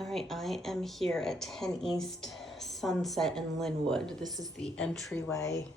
All right, I am here at 10 East Sunset in Linwood. This is the entryway.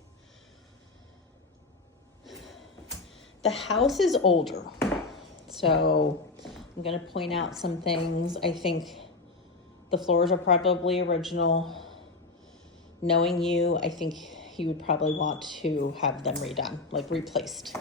The house is older, so I'm going to point out some things. I think the floors are probably original. Knowing you, I think you would probably want to have them redone, like replaced.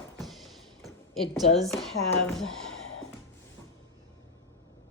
It does have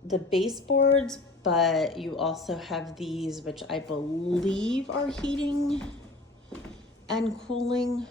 the baseboards, but you also have these, which I believe are heating and cooling.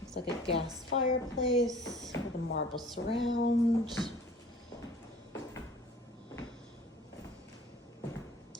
Looks like a gas fireplace with a marble surround.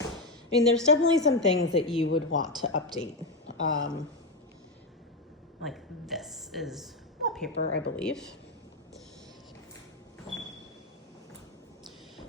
I mean, there's definitely some things that you would want to update. Like this is wallpaper, I believe.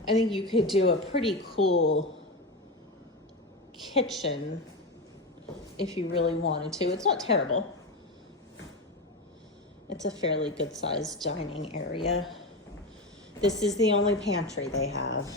I think you could do a pretty cool kitchen if you really wanted to. It's not terrible. It's a fairly good sized dining area. This is the only pantry they have.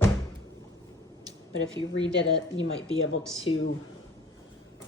But if you redid it, you might be able to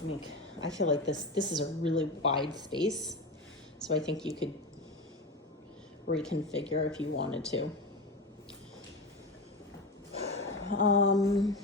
make, I feel like this is a really wide space. So I think you could reconfigure if you wanted to. I'm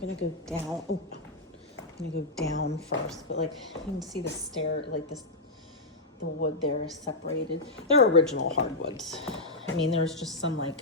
gonna go down. Oh, I'm gonna go down first, but like you can see the stair, like this, the wood there is separated. They're original hardwoods. I mean, there's just some like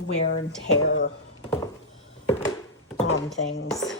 wear and tear on things.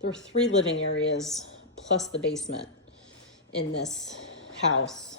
There are 3 living areas plus the basement in this house.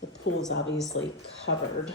The pool is obviously covered,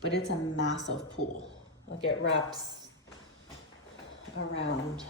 but it's a massive pool. Like it wraps around.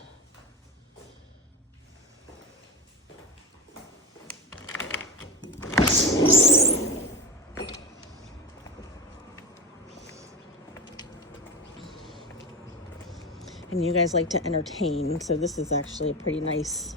And you guys like to entertain, so this is actually a pretty nice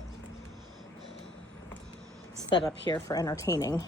setup here for entertaining.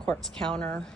Quartz counter.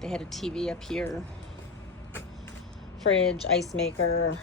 They had a TV up here, fridge, ice maker.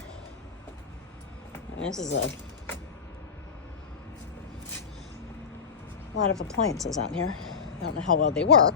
And this is a lot of appliances out here. I don't know how well they work.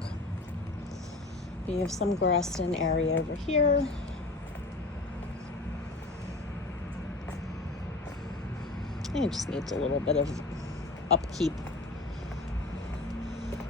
But you have some grassed in area over here. And it just needs a little bit of upkeep.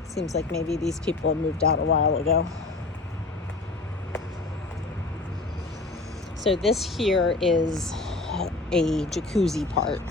Seems like maybe these people moved out a while ago. So this here is a jacuzzi part.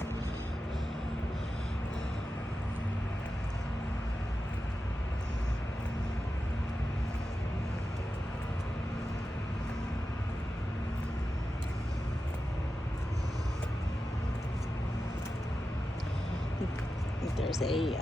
There's a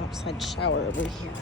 outside shower over here.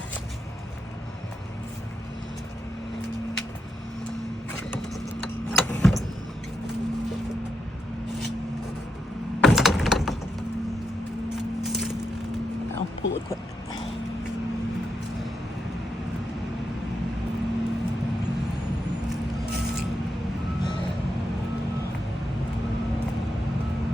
Pool equipment.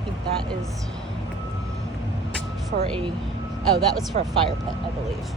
I think that is for a, oh, that was for a fire pit, I believe.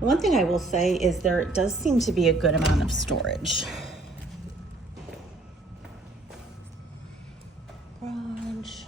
One thing I will say is there does seem to be a good amount of storage. Garage.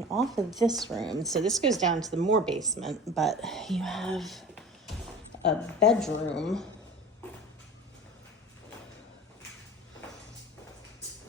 And off of this room, so this goes down to the more basement, but you have a bedroom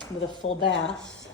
with a full bath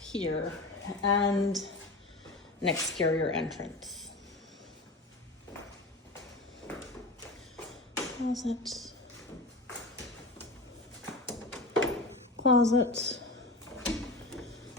here and an exterior entrance. Closet.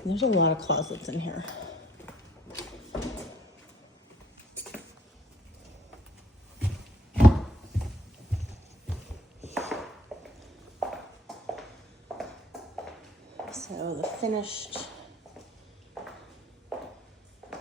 There's a lot of closets in here. So the finished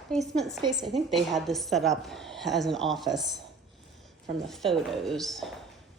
basement space, I think they had this set up as an office from the photos.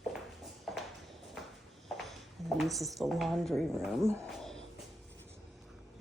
And then this is the laundry room.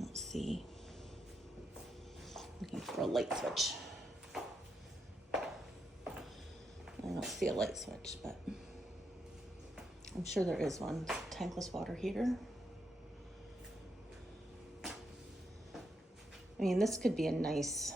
Let's see. Looking for a light switch. I don't see a light switch, but I'm sure there is one. Tankless water heater. I mean, this could be a nice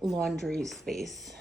laundry space.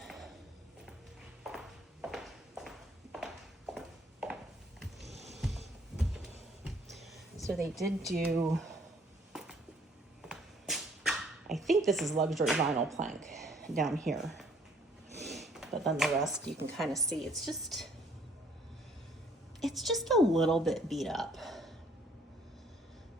So they did do, I think this is luxury vinyl plank down here. But then the rest you can kind of see. It's just a little bit beat up.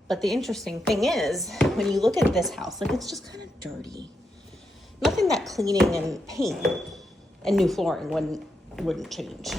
But the interesting thing is, when you look at this house, like it's just kind of dirty. Nothing that cleaning and paint and new flooring wouldn't change.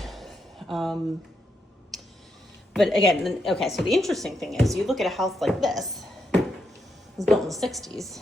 But again, okay, so the interesting thing is, you look at a house like this, it was built in the 60s,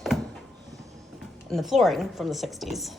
and the flooring from the 60s,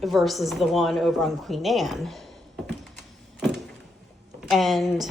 versus the one over on Queen Anne. And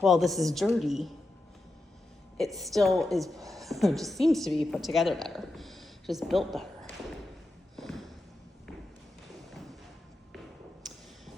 while this is dirty, it still is, it just seems to be put together better, just built better.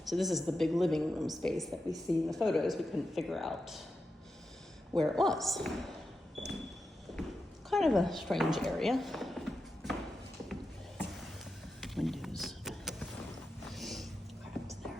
So this is the big living room space that we see in the photos. We couldn't figure out where it was. Kind of a strange area. Windows. Cracked there.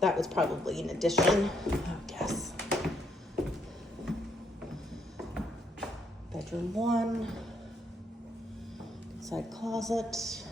That was probably an addition, I guess. Bedroom 1. Side closet.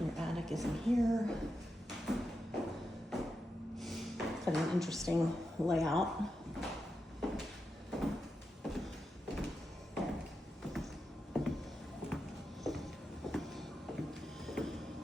Your attic is in here. Kind of an interesting layout.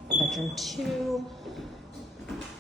Bedroom 2.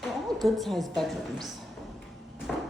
They're all good-sized bedrooms. And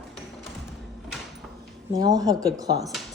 they all have good closets.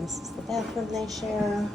This is the bathroom they share.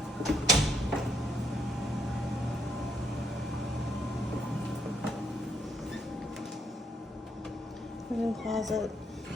Linen closet.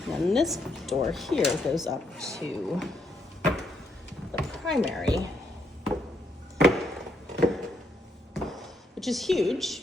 And then this door here goes up to the primary, which is huge.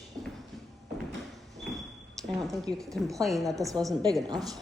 I don't think you could complain that this wasn't big enough.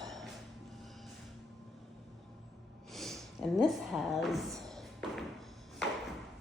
And this has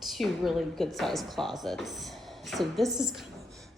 2 really good sized closets. So this is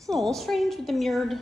a little strange with the mirrored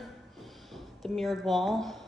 wall.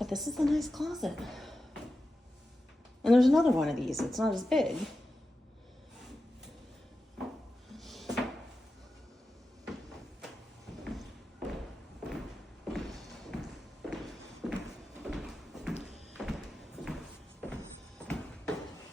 But this is a nice closet. And there's another one of these. It's not as big.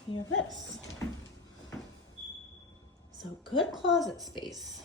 You have this. So good closet space.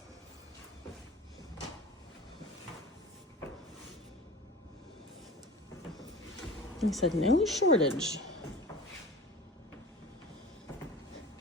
He said no shortage.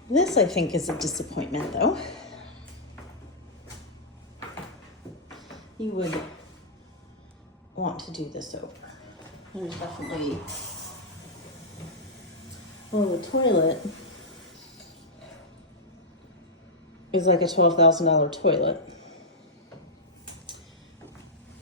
This, I think, is a disappointment, though. You would want to do this over. There's definitely, well, the toilet is like a $12,000 toilet.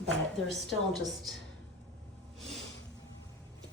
But they're still just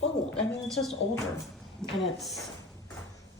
old. I mean, it's just older. And it's,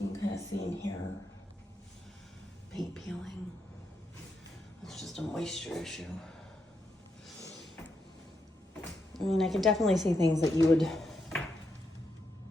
you can kind of see in here, paint peeling. It's just a moisture issue. I mean, I can definitely see things that you would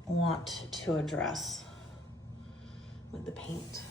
want to address with the paint.